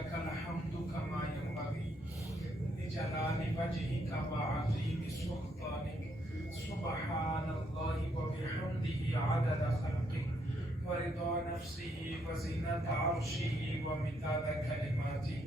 لك الحمد كما ينبغي لجلال وجهك وعظيم سلطانك. سبحان الله وبحمده عدد خلقه ورضا نفسه وزنة عرشه ومداد كلماته.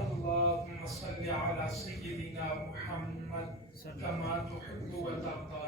اللهم صل على سيدنا محمد كما تحب وترضى.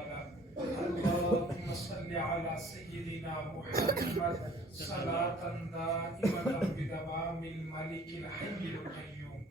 اللهم صل على سيدنا محمد صلاة دائمة بدوام الملك الحي القيوم.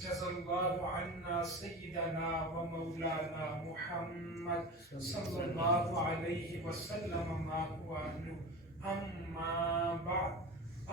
جزا الله عنا سيدنا ومولانا محمد صلى الله عليه وسلم ما هو أهله. أما بعد،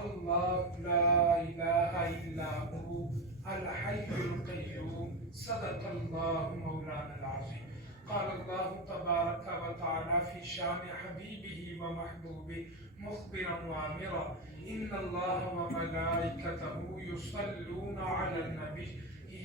الله لا إله إلا هو الحي القيوم. صدق الله مولانا العظيم. قال الله تبارك وتعالى في شان حبيبه ومحبوبه مخبرا وامرا: ان الله وملائكته يصلون على النبي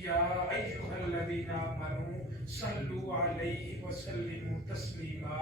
يا ايها الذين امنوا صلوا عليه وسلموا تسلیما.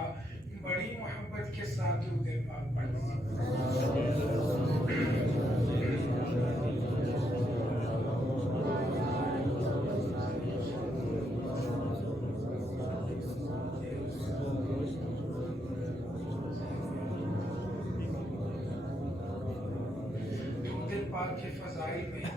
بڑی محبت کے ساتھ درود پاک پڑھیں. پاک کے فضائل میں،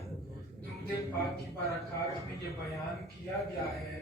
درود پاک کی برکات میں یہ بیان کیا گیا ہے: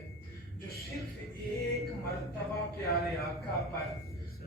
جو صرف ایک مرتبہ پیارے آقا پر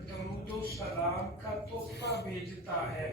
درود و سلام کا تحفہ بھیجتا ہے،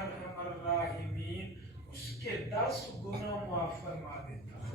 ارحم الراحمین اس کے 10 گنا معاف فرما دیتا ہے.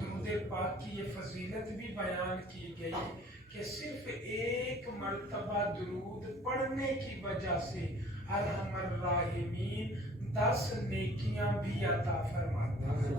درود پاک کی یہ فضیلت بھی بیان کی گئی کہ صرف ایک مرتبہ درود پڑھنے کی وجہ سے ارحم الراحمین 10 نیکیاں بھی عطا فرماتا ہے.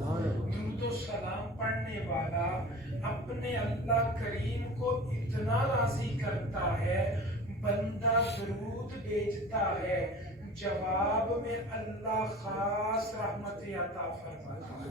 درود و سلام پڑھنے والا اپنے اللہ کریم کو اتنا راضی کرتا ہے، بندہ درود بھیجتا ہے، جواب میں اللہ خاص رحمت عطا فرماتا ہے.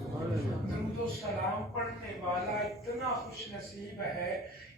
درود و سلام پڑھنے والا اتنا خوش نصیب ہے،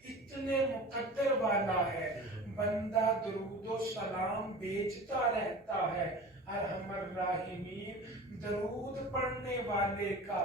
اتنے مقدر والا ہے، بندہ درود و سلام بھیجتا رہتا ہے. ارحم الراحمین درود پڑھنے والے کا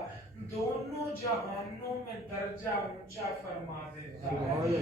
دونوں جہانوں میں درجہ اونچا فرما دیتا ہے.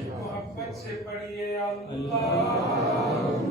محبت سے پڑھیے: اللہم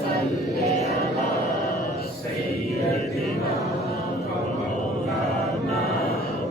صلی علی سیدنا و مولانا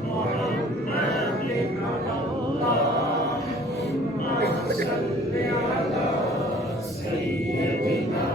محمد. اللہم صلی علی سیدنا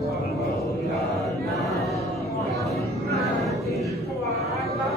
و مولانا محمد وعلی آلہ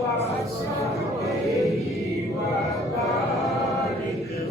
وصحبہ وبارک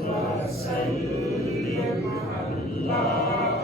وسلم. اللہم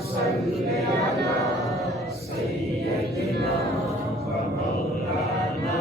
صلی علی سیدنا و مولانا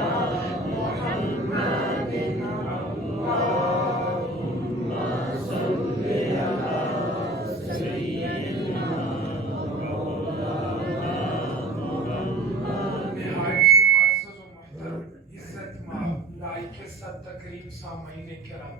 محمد. اللہم صلی علی سیدنا و مولانا محمد. نہایت ہی معزز و محترم عزت مآب لائق صد تکریم سامعین کرام،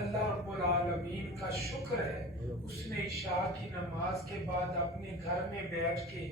اللہ رب العالمین کا شکر ہے اس نے عشاء کی نماز کے بعد اپنے گھر میں بیٹھ کے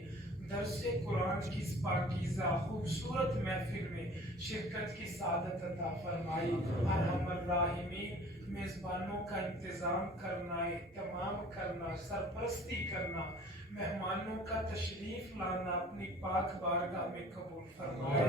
درس قرآن کی اس پاکیزہ خوبصورت محفل میں شرکت کی سعادت عطا فرمائی. ارحم الراحمین میزبانوں کا انتظام کرنا، اہتمام کرنا، سرپرستی کرنا، مہمانوں کا تشریف لانا اپنی پاک بارگاہ میں قبول فرمائے.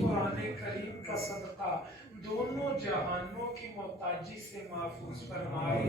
قرآن کریم کا صدقہ دونوں جہانوں کی محتاجی سے محفوظ فرمائے.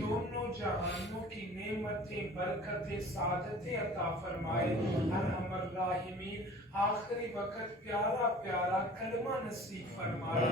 دونوں جہانوں کی نعمتیں، برکتیں، سعادتیں عطا فرمائے. ارحم الراحمین آخری وقت پیارا پیارا کلمہ نصیب فرمائے.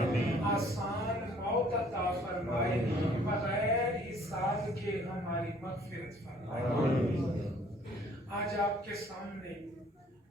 آسان موت عطا فرمائے. بغیر حساب کے ہماری مغفرت فرمائے. آج آپ کے سامنے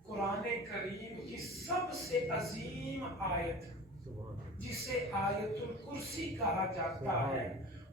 قرآن کریم کی سب سے عظیم آیت جسے آیت الکرسی کہا جاتا ہے،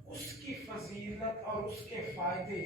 اس کی فضیلت اور اس کے فائدے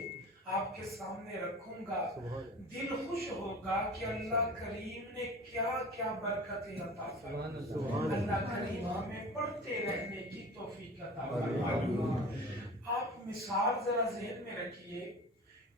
آپ کے سامنے رکھوں گا. دل خوش ہوگا کہ اللہ کریم نے کیا کیا برکتیں عطا فرمائی. اللہ کریم ہمیں پڑھتے رہنے کی توفیق عطا فرمائے. آپ مثال ذرا ذہن میں رکھیے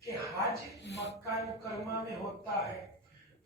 کہ کہ حج مکہ مکرمہ میں ہوتا ہے،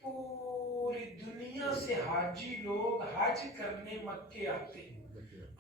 پوری دنیا سے حاجی لوگ حج کرنے مکے آتے ہیں،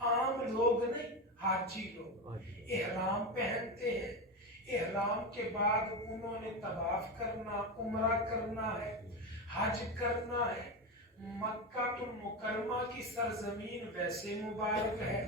عام لوگ نہیں، حاجی لوگ احرام پہنتے ہیں، احرام کے بعد انہوں نے طواف کرنا، عمرہ کرنا ہے، حج کرنا ہے۔ مکہ المکرمہ کی سرزمین ویسے مبارک ہے،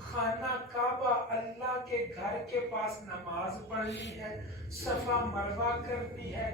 خانہ کعبہ اللہ کے گھر کے پاس نماز پڑھنی ہے، صفا مروہ کرنی ہے،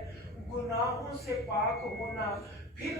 گناہوں سے پاک ہونا، پھر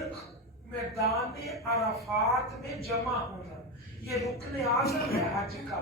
میدان عرفات میں جمع ہونا، یہ رکن اعظم ہے حج کا۔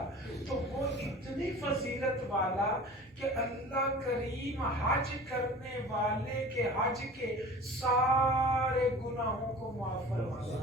تو وہ اتنی فضیلت والا کہ اللہ کریم حج کرنے والے کے حج کے سارے گناہوں کو معاف فرماتا۔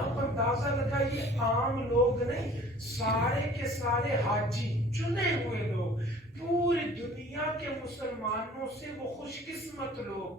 آپ اندازہ لگائیے، عام لوگ نہیں، سارے کے سارے حاجی، چنے ہوئے لوگ، پوری دنیا کے مسلمانوں سے وہ خوش قسمت لوگ۔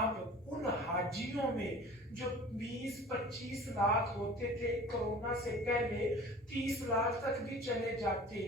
اب ان حاجیوں میں جو 20-25 لاکھ ہوتے تھے، کرونا سے پہلے 30 لاکھ تک بھی چلے جاتے،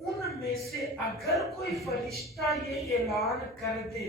ان میں سے اگر کوئی فرشتہ یہ اعلان کر دے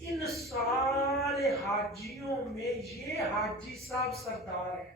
ان سارے حاجیوں میں یہ حاجی صاحب سردار ہے،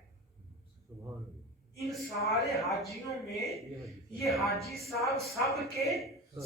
ان سارے حاجیوں میں یہ حاجی صاحب سب کے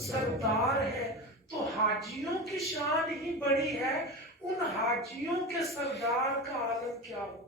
سردار ہے، تو حاجیوں کی شان ہی بڑی ہے، ان حاجیوں کے سردار کا عالم کیا ہو،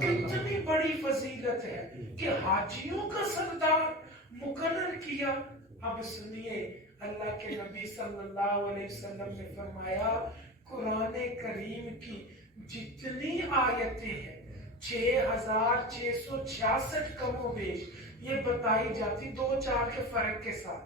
کتنی بڑی فضیلت ہے کہ حاجیوں کا سردار مقرر کیا۔ اب سنیے، اللہ کے نبی صلی اللہ علیہ وسلم نے فرمایا، قرآن کریم کی جتنی آیتیں ہیں 6666 کم و بیش یہ بتائی جاتی، 2-4 کے فرق کے ساتھ،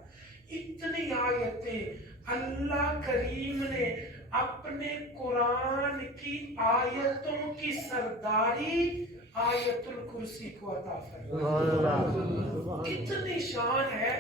اتنی آیتیں اللہ کریم نے اپنے قرآن کی آیتوں کی سرداری آیت الکرسی کو عطا فرمائی۔ کتنی شان ہے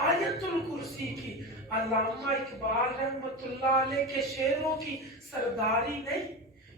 آیت الکرسی کی۔ علامہ اقبال رحمت اللہ علیہ کے شعروں کی سرداری نہیں،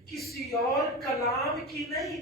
کسی اور کلام کی نہیں،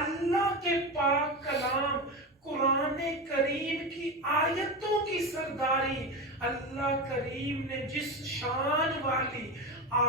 اللہ کے پاک کلام قرآن کریم کی آیتوں کی سرداری۔ اللہ کریم نے جس شان والی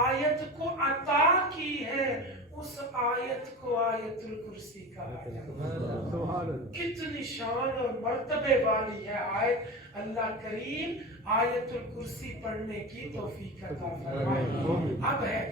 آیت کو عطا کی ہے اس آیت کو آیت الکرسی کہا ہے۔ کتنی شان اور مرتبے والی ہے آیت، اللہ کریم آیت الکرسی پڑھنے کی توفیق عطا فرمائے۔ اب ہے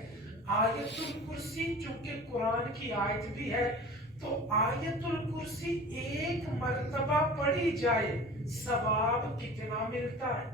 آیت الکرسی، چونکہ قرآن کی آیت بھی ہے، تو آیت الکرسی ایک مرتبہ پڑھی جائے ثواب کتنا ملتا ہے؟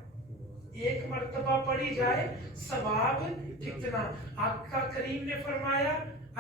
ایک مرتبہ پڑھی جائے ثواب کتنا؟ آقا کریم نے فرمایا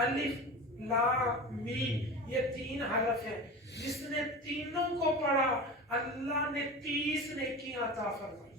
الف لام میم، یہ 3 حرف ہیں، جس نے تینوں کو پڑھا اللہ نے 30 نیکیاں عطا فرمائی۔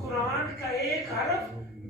قرآن کا ایک حرف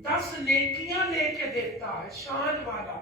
10 نیکیاں لے کے دیتا ہے، شان والا۔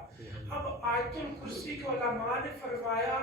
اب آیت الکرسی کے علماء نے فرمایا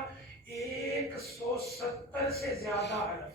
170 سے زیادہ حرف،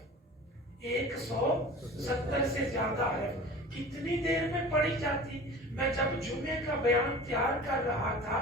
170 سے زیادہ حرف کتنی دیر میں پڑھی جاتی؟ میں جب جمعے کا بیان تیار کر رہا تھا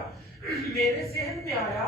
میرے ذہن میں آیا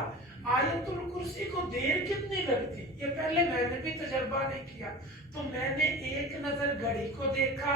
آیت الکرسی کو دیر کتنی لگتی؟ یہ پہلے میں نے بھی تجربہ نہیں کیا، تو میں نے ایک نظر گھڑی کو دیکھا،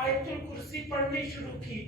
آیت الکرسی پڑھنی شروع کی،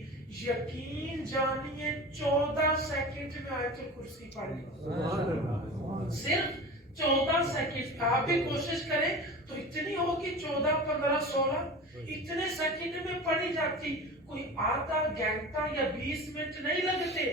یقین جانیے 14 سیکنڈ میں آیت الکرسی پڑھ لی، صرف 14 سیکنڈ۔ آپ بھی کوشش کریں تو اتنی ہوگی، 14 15 16 اتنے سیکنڈ میں پڑھی جاتی، کوئی آدھا گھنٹہ یا 20 منٹ نہیں لگتے،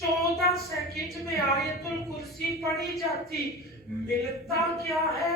14 سیکنڈ میں آیت الکرسی پڑھی جاتی۔ ملتا کیا ہے؟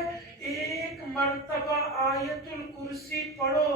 ایک مرتبہ آیت الکرسی پڑھو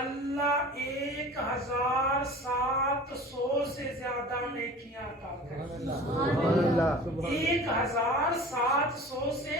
اللہ 1700 سے زیادہ نیکیاں عطا کرتا ہے، 1700 سے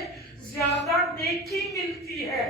زیادہ نیکی ملتی ہے۔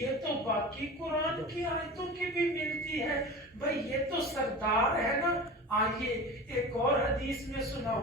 یہ تو باقی قرآن کی آیتوں کی بھی ملتی ہے، بھئی یہ تو سردار ہے نا۔ آئیے ایک اور حدیث میں سناؤ،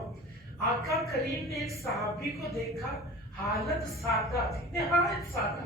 آقا کریم نے ایک صحابی کو دیکھا، حالت سادہ تھی، نہایت سادہ،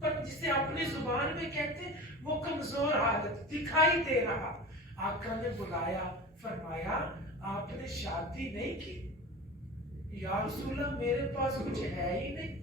پر جسے اپنی زبان میں کہتے ہیں وہ کمزور حالت، دکھائی دے رہا۔ آقا نے بلایا، فرمایا آپ نے شادی نہیں کی؟ یا رسول اللہ میرے پاس کچھ ہے ہی نہیں،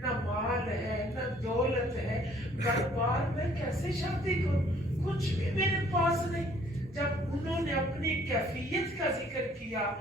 نہ مال ہے نہ دولت ہے، گھر بار میں کیسے شادی کروں، کچھ بھی میرے پاس نہیں۔ جب انہوں نے اپنی کیفیت کا ذکر کیا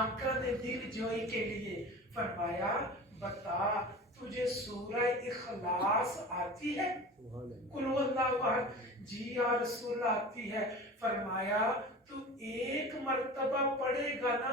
آقا نے دل جوئی کے لیے فرمایا بتا تجھے سورہ اخلاص آتی ہے؟ قل هو اللہ احد جی یا رسول اللہ آتی ہے. فرمایا تو ایک مرتبہ پڑھے گا نا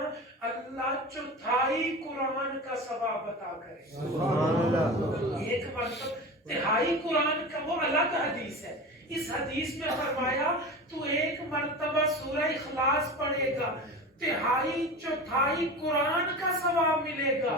اللہ چوتھائی قرآن کا ثواب عطا کرے. سبحان اللہ. ایک مرتبہ تہائی قرآن کا وہ الگ حدیث ہے. اس حدیث میں فرمایا تو ایک مرتبہ سورہ اخلاص پڑھے گا تہائی چوتھائی قرآن کا ثواب ملے گا.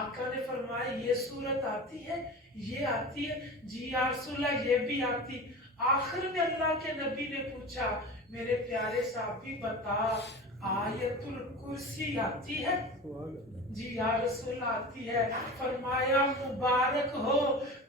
آقا نے فرمایا یہ صورت آتی ہے؟ یہ آتی ہے. جی یا رسول اللہ یہ بھی آتی. آخر میں اللہ کے نبی نے پوچھا میرے پیارے صحابی بتا آیت الکرسی آتی ہے؟ جی یا رسول اللہ آتی ہے. فرمایا مبارک ہو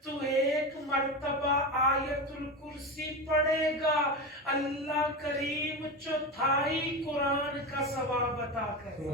تو ایک مرتبہ آیت الکرسی پڑھے گا اللہ کریم چوتھائی قرآن کا ثواب عطا کرے.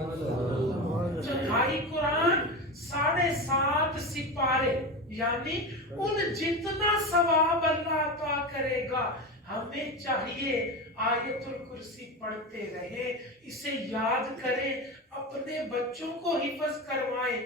چوتھائی قرآن 7.5 سپارے یعنی ان جتنا ثواب اللہ عطا کرے گا. ہمیں چاہیے آیت الکرسی پڑھتے رہیں اسے یاد کریں اپنے بچوں کو حفظ کروائیں.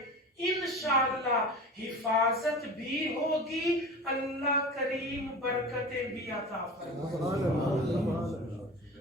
انشاءاللہ حفاظت بھی ہوگی اللہ کریم برکتیں بھی عطا فرمائے.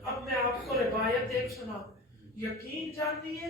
اب میں آپ کو روایت ایک سنا یقین جانیے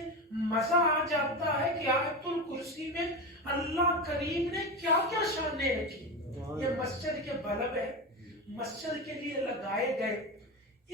مزہ آ جاتا ہے کہ آیت الکرسی میں اللہ کریم نے کیا کیا شانیں رکھی. یہ مسجد کے بلب ہے مسجد کے لیے لگائے گئے.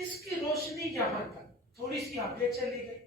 اس کی روشنی یہاں تک تھوڑی سی آگے چلی گئی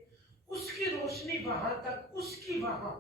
اس کی روشنی وہاں تک اس کی وہاں.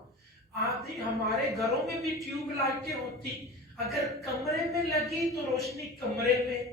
آدھی ہمارے گھروں میں بھی ٹیوب لائٹیں ہوتی اگر کمرے میں لگی تو روشنی کمرے میں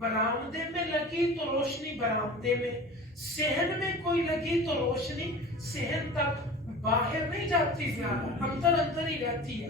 برآمدے میں لگی تو روشنی برآمدے میں صحن میں کوئی لگی تو روشنی صحن تک باہر نہیں جاتی زیادہ اندر ہی رہتی ہے.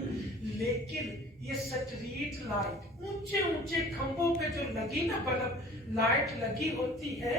لیکن یہ سٹریٹ لائٹ اونچے کھمبوں پہ جو لگی نا بلب لائٹ لگی ہوتی ہے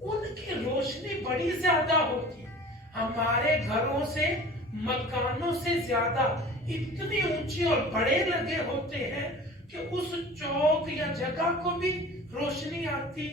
ان کی روشنی بڑی زیادہ ہوتی. ہمارے گھروں سے مکانوں سے زیادہ اتنی اونچی اور بڑے لگے ہوتے ہیں کہ اس چوک یا جگہ کو بھی روشنی آتی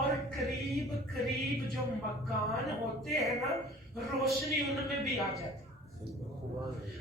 اور قریب جو مکان ہوتے ہیں نا روشنی ان میں بھی آ جاتی.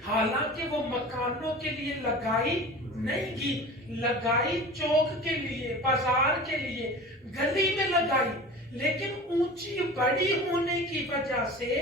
حالانکہ وہ مکانوں کے لیے لگائی نہیں کی لگائی چوک کے لیے بازار کے لیے گلی میں لگائی لیکن اونچی بڑی ہونے کی وجہ سے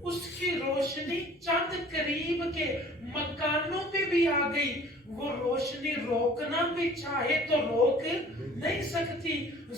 اس کی روشنی چند قریب کے مکانوں پہ بھی آ گئی. وہ روشنی روکنا بھی چاہے تو روک نہیں سکتی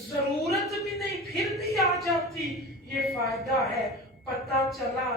ضرورت بھی نہیں پھر بھی آ جاتی. یہ فائدہ ہے پتہ چلا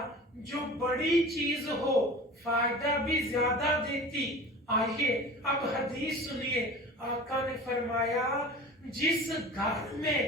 جو بڑی چیز ہو فائدہ بھی زیادہ دیتی. آئیے اب حدیث سنیے. آقا نے فرمایا جس گھر میں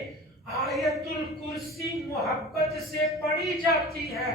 آیت الکرسی محبت سے پڑھی جاتی ہے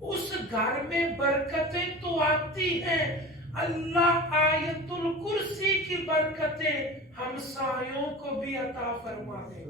اس گھر میں برکتیں تو آتی ہیں اللہ آیت الکرسی کی برکتیں ہمسایوں کو بھی عطا فرما دے.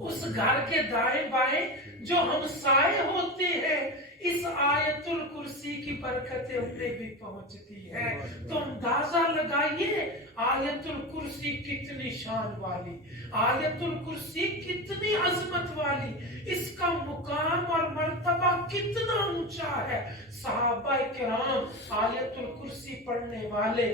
اس گھر کے دائیں بائیں جو ہمسائے ہوتے ہیں اس آیت الکرسی کی برکتیں انہیں بھی پہنچتی ہے. تو اندازہ لگائیے آیت الکرسی کتنی شان والی آیت الکرسی کتنی عظمت والی اس کا مقام اور مرتبہ کتنا اونچا ہے. صحابہ کرام آیت الکرسی پڑھنے والے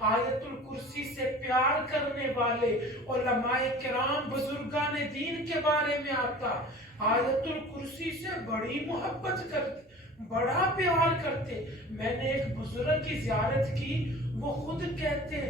آیت الکرسی سے پیار کرنے والے علماء کرام بزرگان دین کے بارے میں آتا آیت الکرسی سے بڑی محبت کرتے بڑا پیار کرتے. میں نے ایک بزرگ کی زیارت کی وہ خود کہتے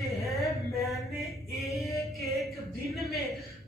ہیں میں نے ایک دن میں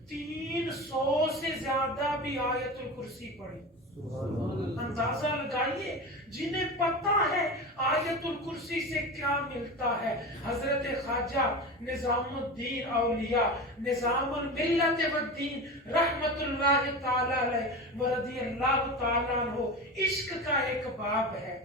300 سے زیادہ بھی آیت الکرسی پڑھی. اندازہ لگائیے جنہیں پتا ہے آیت الکرسی سے کیا ملتا ہے. حضرت خواجہ نظام الدین اولیاء نظام الملت والدین رحمت اللہ تعالی علیہ ورضی اللہ تعالی عنہ عشق کا ایک باب ہے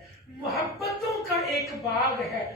محبتوں کا ایک باغ ہے.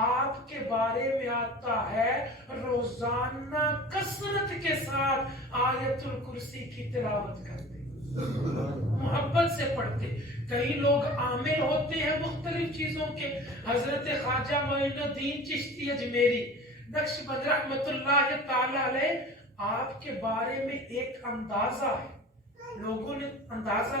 آپ کے بارے میں آتا ہے روزانہ کثرت کے ساتھ آیت الکرسی کی تلاوت کرتے محبت سے پڑھتے. کئی لوگ عامل ہوتے ہیں مختلف چیزوں کے. حضرت خواجہ معین الدین چشتی اجمیری نقشبند رحمت اللہ تعالی علیہ آپ کے بارے میں ایک اندازہ ہے، لوگوں نے اندازہ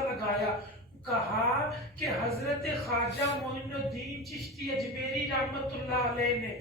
لگایا، کہا کہ حضرت خواجہ معین الدین چشتی اجمیری رحمت اللہ علیہ نے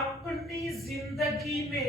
اپنی زندگی میں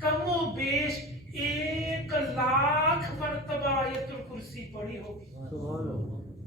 کم و بیش 1,00,000 مرتبہ آیت الکرسی پڑھی ہوگی۔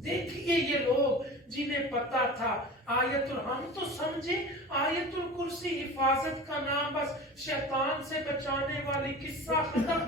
دیکھیے یہ لوگ جنہیں پتا تھا ہم تو سمجھے آیت الکرسی حفاظت کا نام، بس شیطان سے بچانے والی، قصہ ختم۔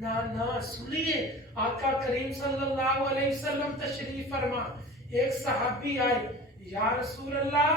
نہ سنیے، آقا کریم صلی اللہ علیہ وسلم تشریف فرما، ایک صحابی آئے، یا رسول اللہ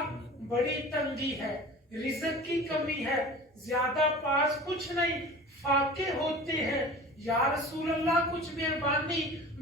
بڑی تنگی ہے، رزق کی کمی ہے، زیادہ پاس کچھ نہیں، فاقے ہوتے ہیں، یا رسول اللہ کچھ مہربانی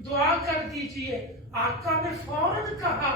دعا کر دیجئے۔ آقا نے فوراً کہا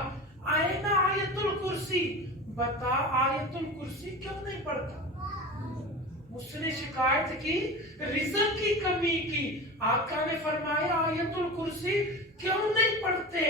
آئین آیت الکرسی، بتا آیت الکرسی کیوں نہیں پڑھتا؟ اس نے شکایت کی، رزق کی کمی کی، آقا نے فرمایا آیت الکرسی کیوں نہیں پڑھتے؟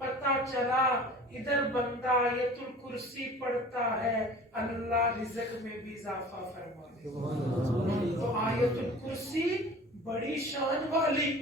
پتا چلا ادھر بندہ آیت الکرسی پڑھتا ہے، اللہ رزق میں بھی اضافہ فرما دے۔ تو آیت الکرسی بڑی شان والی،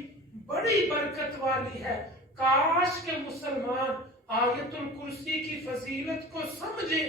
بڑی برکت والی ہے۔ کاش کہ مسلمان آیت الکرسی کی فضیلت کو سمجھے،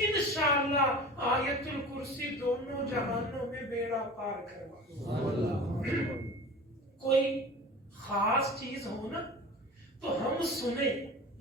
انشاءاللہ آیت الکرسی دونوں جہانوں میں بیڑا پار کروا۔ کوئی خاص چیز ہو نا تو ہم سنیں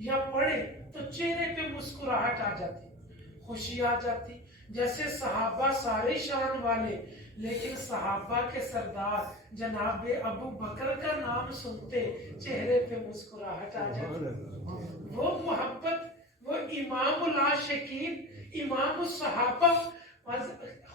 یا پڑھیں تو چہرے پہ مسکراہٹ آ جاتی، خوشی آ جاتی۔ جیسے صحابہ سارے شان والے، لیکن صحابہ کے سردار جناب ابو بکر کا نام سنتے چہرے پہ مسکراہٹ آ جاتی۔ وہ محبت، وہ امام العاشقین، امام الصحابہ،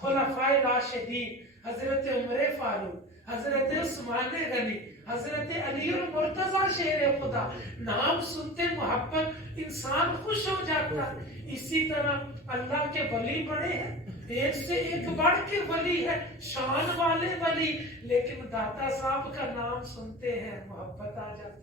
خلفائے راشدین، حضرت عمر فاروق، حضرت عثمان غنی، حضرت علی المرتضی شیر خدا، نام سنتے محبت، انسان خوش ہو جاتا۔ اسی طرح اللہ کے ولی بڑے ہیں، ایک سے ایک بڑھ کے ولی ہے، شان والے ولی، لیکن داتا صاحب کا نام سنتے ہیں محبت آ جاتی ہے،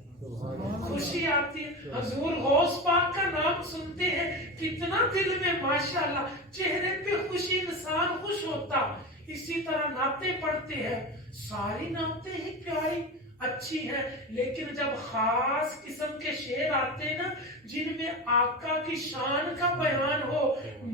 خوشی آتی ہے۔ حضور غوث پاک کا نام سنتے ہیں، کتنا دل میں ماشاءاللہ چہرے پہ خوشی، انسان خوش ہوتا۔ اسی طرح نعتیں پڑھتے ہیں، ساری نعتیں ہی پیاری اچھی ہیں، لیکن جب خاص قسم کے شعر آتے ہیں نا جن میں آقا کی شان کا بیان ہو،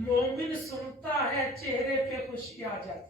مومن سنتا ہے چہرے پہ خوشی آ جاتی۔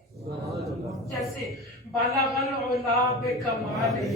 جیسے بلغ العلا بکمالہ،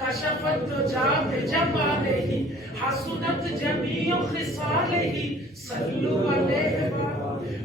کشف الدجا بجمالہ، حسنت جمیع خصالہ، صلوا علیہ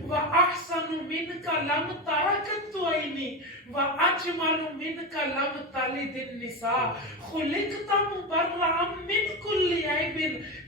وَأَحْسَنُ مِنْكَ لَمْ تَرَكَتْ عَيْنِي وَأَجْمَلُ مِنْكَ لَمْ تَلِدِ النِّسَاء خُلِقْتَ مُبَرَّأً مِنْ كُلِّ عَيْبٍ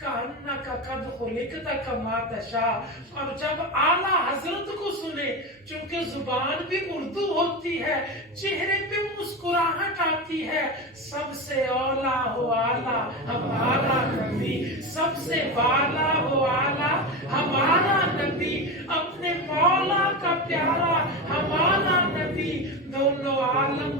كَأَنَّكَ قَدْ خُلِقْتَ كَمَا تَشَاءُ۔ اور جب اعلیٰ حضرت کو سنے، چونکہ زبان بھی اردو ہوتی ہے، چہرے پہ مسکراہٹ آتی ہے، سب سے اولیٰ ہو اعلیٰ ہمارا نبی، سب سے بالا ہو اعلیٰ ہمارا نبی، اپنے مولا کا پیارا ہمارا نبی، دونوں عالم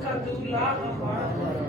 کا دولہا ہمارا۔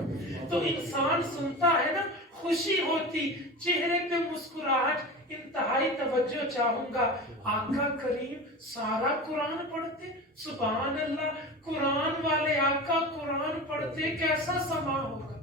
تو انسان سنتا ہے نا، خوشی ہوتی، چہرے پہ مسکراہٹ۔ انتہائی توجہ چاہوں گا، آقا کریم سارا قرآن پڑھتے، سبحان اللہ، قرآن والے آقا قرآن پڑھتے کیسا سما ہوگا۔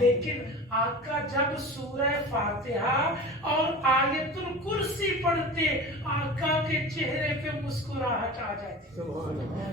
لیکن آقا جب سورہ فاتحہ اور آیت الکرسی پڑھتے، آقا کے چہرے پہ مسکراہٹ آ جاتی،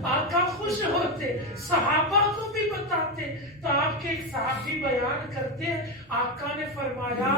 آقا خوش ہوتے، صحابہ کو بھی بتاتے۔ تو آپ کے ایک صحابی بیان کرتے، آقا نے فرمایا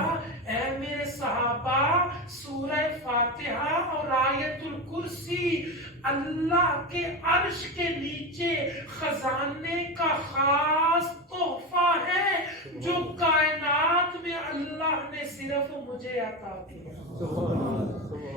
اے میرے صحابہ، سورہ فاتحہ اور آیت الکرسی اللہ کے عرش کے نیچے خزانے کا خاص تحفہ ہے جو کائنات میں اللہ نے صرف مجھے عطا کیا۔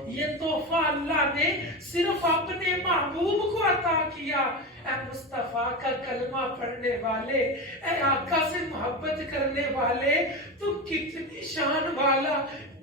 یہ تحفہ اللہ نے صرف اپنے محبوب کو عطا کیا۔ اے مصطفیٰ کا کلمہ پڑھنے والے، اے آقا سے محبت کرنے والے، تو کتنی شان والا،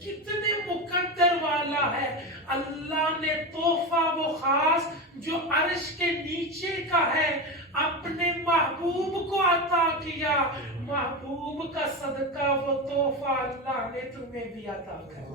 کتنے مقدر والا ہے۔ اللہ نے تحفہ وہ خاص جو عرش کے نیچے کا ہے اپنے محبوب کو عطا کیا۔ محبوب کا صدقہ وہ تحفہ اللہ نے ہمیں تمہیں بھی عطا کرے۔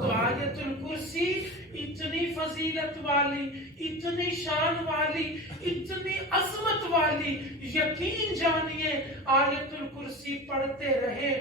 تو آیت الکرسی اتنی فضیلت والی، اتنی شان والی، اتنی عظمت والی، یقین جانیے آیت الکرسی پڑھتے رہے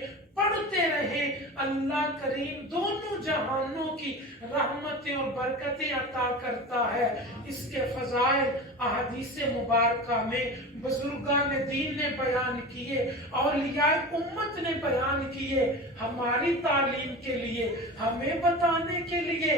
اللہ کریم دونوں جہانوں کی رحمتیں اور برکتیں عطا کرتا ہے۔ اس کے فضائل احادیث مبارکہ میں بزرگان دین نے بیان کیے، اولیاء امت نے بیان کیے، ہماری تعلیم کے لیے، ہمیں بتانے کے لیے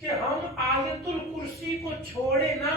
کہ ہم آیت الکرسی کو چھوڑے نہ،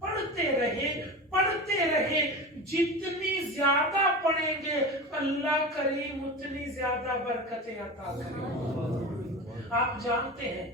پڑھتے رہیں، جتنی زیادہ پڑھیں گے اللہ کریم اتنی زیادہ برکتیں عطا کریں گے۔ آپ جانتے ہیں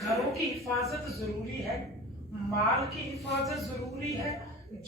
گھروں کی حفاظت ضروری ہے، مال کی حفاظت ضروری ہے،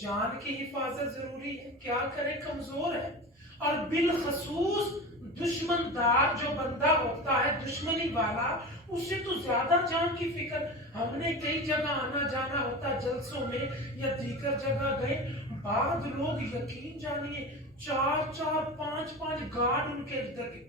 جان کی حفاظت ضروری ہے، کیا کرے کمزور ہے، اور بالخصوص دشمن دار جو بندہ ہوتا ہے دشمنی والا، اسے تو زیادہ جان کی فکر۔ ہم نے کئی جگہ آنا جانا ہوتا جلسوں میں یا دیگر جگہ گئے، بعض لوگ یقین جانیے 4-4 5-5 گارڈ ان کے ادھر کے،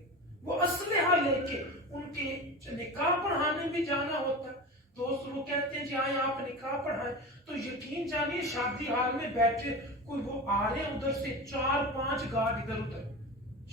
وہ اسلحہ لے کے ان کے نکاح پڑھانے بھی جانا ہوتا ہے۔ دوست لوگ کہتے ہیں جی آئے آپ نکاح پڑھائیں، تو یقین جانیے شادی حال میں بیٹھے کوئی وہ آ رہے ہیں ادھر سے 4-5 گارڈ ادھر ادھر،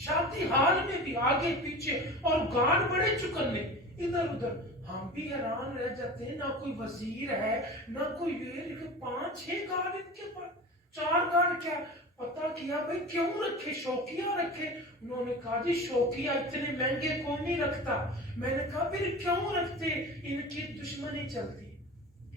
شادی حال میں بھی آگے پیچھے، اور گارڈ بڑے چکنے ادھر ادھر۔ ہم بھی حیران رہ جاتے ہیں، نہ کوئی وزیر ہے نہ کوئی یہ، 5-6 گارڈ ان کے پاس، 4 گارڈ کیا؟ پتہ کیا بھئی کیوں رکھے، شوقیہ رکھے؟ انہوں نے کہا جی شوقیہ اتنے مہنگے کون نہیں رکھتا۔ میں نے کہا پھر کیوں رکھتے؟ ان کی دشمنی چلتی،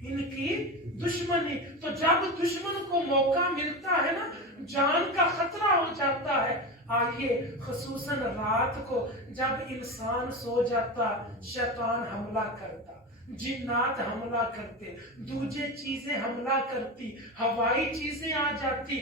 ان کی دشمنی۔ تو جب دشمن کو موقع ملتا ہے نا، جان کا خطرہ ہو جاتا ہے، آئیے خصوصاً رات کو جب انسان سو جاتا، شیطان حملہ کرتا، جنات حملہ کرتے، دوجے چیزیں حملہ کرتی، ہوائی چیزیں آ جاتی،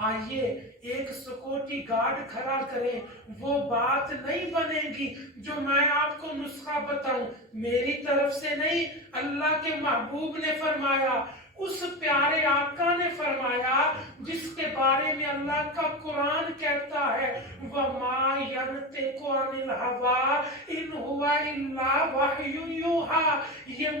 آئیے ایک سیکورٹی گارڈ کھڑا کریں، وہ بات نہیں بنے گی جو میں آپ کو نسخہ بتاؤں، میری طرف سے نہیں، اللہ کے محبوب نے فرمایا، اس پیارے آقا نے فرمایا جس کے بارے میں اللہ کا قرآن کہتا ہے وَمَا يَنْطِقُ عَنِ الْهَوَىٰ إِنْ هُوَ إِلَّا وَحْيٌ يُوحَىٰ، یہ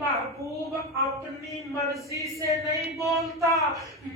محبوب اپنی مرضی سے نہیں بولتا،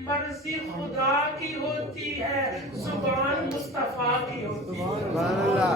مرضی خدا کی ہوتی ہے، زبان مصطفیٰ کی ہوتی ہے۔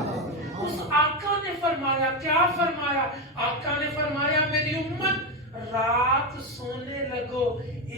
اس آقا نے فرمایا، کیا فرمایا؟ آقا نے فرمایا میری امت رات سونے لگو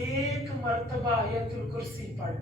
1 مرتبہ آیت الکرسی پڑھ،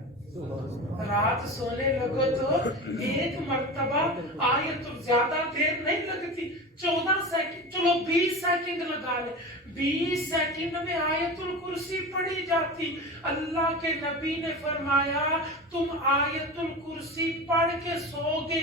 رات سونے لگو تو 1 مرتبہ آیت، زیادہ دیر نہیں لگتی، 14 سیکنڈ، چلو 20 سیکنڈ لگا لیں، 20 سیکنڈ میں آیت الکرسی پڑھی جاتی۔ اللہ کے نبی نے فرمایا تم آیت الکرسی پڑھ کے سو گے،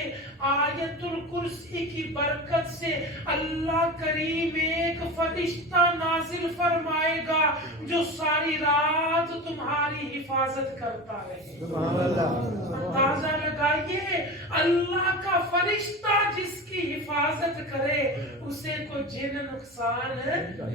آیت الکرسی کی برکت سے اللہ کریم ایک فرشتہ نازل فرمائے گا جو ساری رات تمہاری حفاظت کرتا رہے۔ اندازہ لگائیے اللہ کا فرشتہ جس کی حفاظت کرے اسے کوئی جن نقصان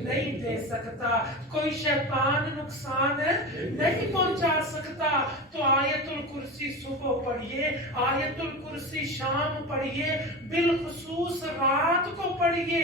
نہیں دے سکتا، کوئی شیطان نقصان نہیں پہنچا سکتا۔ تو آیت الکرسی صبح پڑھیے، آیت الکرسی شام پڑھیے، بالخصوص رات کو پڑھیے،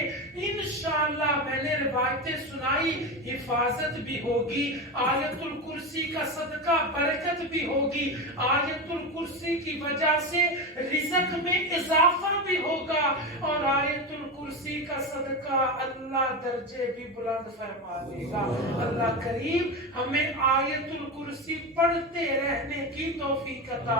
انشاءاللہ میں نے روایتیں سنائی، حفاظت بھی ہوگی، آیت الکرسی کا صدقہ برکت بھی ہوگی، آیت الکرسی کی وجہ سے رزق میں اضافہ بھی ہوگا، اور آیت الکرسی کا صدقہ اللہ درجے بھی بلند فرما دے گا۔ اللہ کریم ہمیں آیت الکرسی پڑھتے رہنے کی توفیق عطا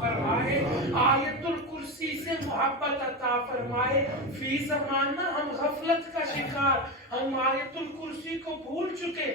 فرمائے، آیت الکرسی سے محبت عطا فرمائے۔ فی زمانہ ہم غفلت کا شکار، ہم آیت الکرسی کو بھول چکے۔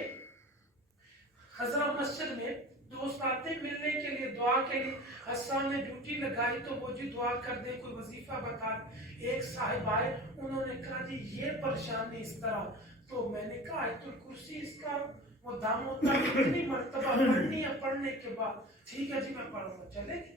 حضرہ مسجد میں دوست آتے ملنے کے لیے، دعا کے لیے، حسان نے ڈیوٹی لگائی تو وہ جی دعا کر دیں، کوئی وظیفہ بتا دیں۔ ایک صاحب آئے، انہوں نے کہا جی یہ پریشانی اس طرح، تو میں نے کہا آیت الکرسی اس کا وہ دام ہوتا ہے کتنی مرتبہ پڑھنی ہے، پڑھنے کے بعد ٹھیک ہے جی میں پڑھوں گا، چلے گی۔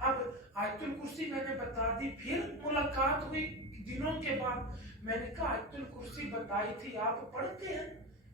اب آیت الکرسی میں نے بتا دی، پھر ملاقات ہوئی دنوں کے بعد، میں نے کہا آیت الکرسی بتائی تھی آپ پڑھتے ہیں؟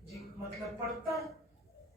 جی مطلب پڑھتا ہوں۔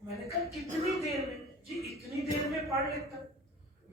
میں نے کہا کتنی دیر میں؟ جی اتنی دیر میں پڑھ لیتا۔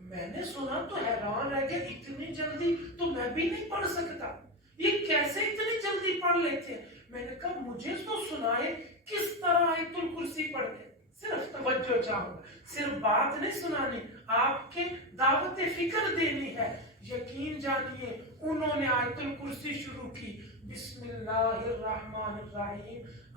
میں نے سنا تو حیران رہ گیا، اتنی جلدی تو میں بھی نہیں پڑھ سکتا، یہ کیسے اتنی جلدی پڑھ لیتے ہیں؟ میں نے کہا مجھے تو سنائے کس طرح آیت الکرسی پڑھتے ہیں۔ صرف توجہ چاہوں گا، صرف بات نہیں سنانی، آپ کے دعوت فکر دینی ہے۔ یقین جانیے انہوں نے آیت الکرسی شروع کی، بسم اللہ الرحمن الرحیم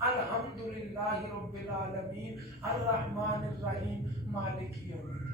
الحمدللہ رب العالمین الرحمن الرحیم مالک یوم الدین۔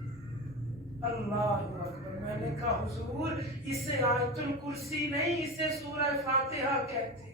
اللہ اکبر۔ میں نے کہا حضور اسے آیت الکرسی نہیں، اسے سورہ فاتحہ کہتے ہیں۔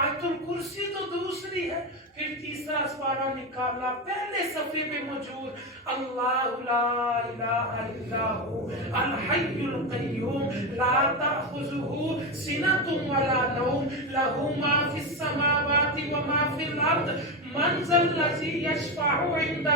آیت الکرسی تو دوسری ہے۔ پھر تیسرا سپارہ نکالا، پہلے صفحے میں موجود، اللہ لا الہ الا هو الحی القیوم لا تأخذہ سنۃ ولا نوم لہ ما فی السماوات وما فی الارض من ذا الذی یشفع عندہ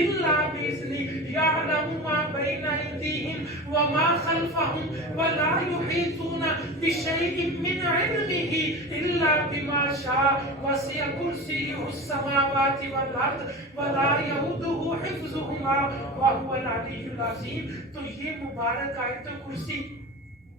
الا بإذنہ یعلم ما بین ایدیہم وما خلفہم ولا یحیطون بشیء من علمہ الا بما شاء وسع کرسیہ السماوات والارض ولا یؤودہ حفظہما وہو العلی العظیم۔ تو یہ مبارک آیت کرسی،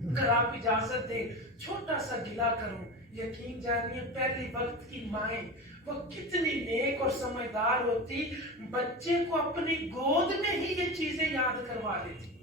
اگر آپ اجازت دیں چھوٹا سا گلہ کروں، یقین جانیے پہلی وقت کی مائیں وہ کتنی نیک اور سمجھدار ہوتی، بچے کو اپنی گود میں ہی یہ چیزیں یاد کروا دیتی۔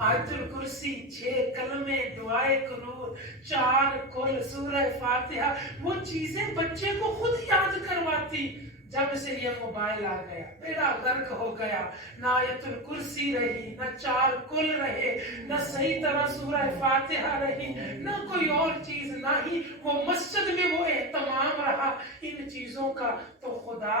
آیت الکرسی، 6 کلمے، دعائے قنوت، 4 کل، سورہ فاتحہ، وہ چیزیں بچے کو خود یاد کرواتی۔ جب سے یہ موبائل آ گیا بیڑا غرق ہو گیا، نہ آیت الکرسی رہی، نہ 4 کل رہے، نہ صحیح طرح سورہ فاتحہ رہی، نہ کوئی اور چیز، نہ ہی وہ مسجد میں وہ اہتمام رہا ان چیزوں کا۔ تو خدا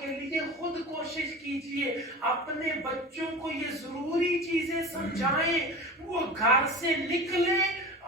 کے لیے خود کوشش کیجئے، اپنے بچوں کو یہ ضروری چیزیں سمجھائیں، وہ گھر سے نکلے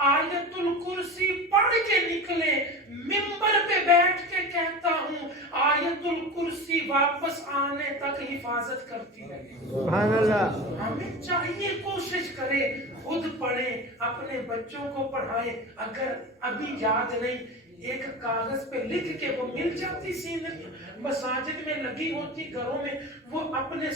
آیت الکرسی پڑھ کے نکلے۔ ممبر پہ بیٹھ کے کہتا ہوں آیت الکرسی واپس آنے تک حفاظت کرتی رہے۔ سبحان اللہ۔ ہمیں چاہیے کوشش کریں، خود پڑھیں، اپنے بچوں کو پڑھائیں۔ اگر ابھی یاد نہیں، ایک کاغذ پہ لکھ کے وہ مل جاتی سینری، مساجد میں لگی ہوتی، گھروں میں، وہ اپنے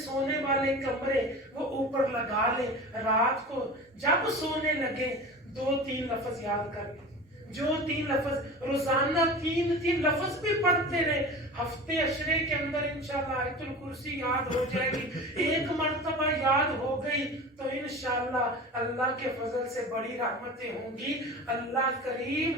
سونے والے کمرے وہ اوپر لگا لیں، رات کو جب سونے لگے 2-3 لفظ یاد کر لیں، جو 3 لفظ روزانہ 3 لفظ بھی پڑھتے رہے، ہفتے عشرے کے اندر انشاءاللہ آیت الکرسی یاد ہو جائے گی۔ ایک مرتبہ یاد ہو گئی تو انشاءاللہ اللہ کے فضل سے بڑی رحمتیں ہوں گی۔ اللہ کریم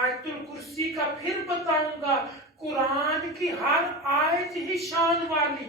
آیت الکرسی کا پھر بتاؤں گا، قرآن کی ہر آیت ہی شان والی،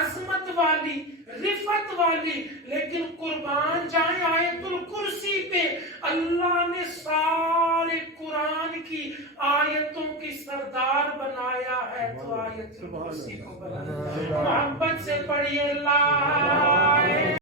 عظمت والی، رفعت والی، لیکن قربان جائیں آیت الکرسی پہ۔ اللہ نے سارے قرآن کی آیتوں کی سردار بنایا ہے تو آیت الکرسی کو بنایا۔ محبت سے پڑھیے اللہ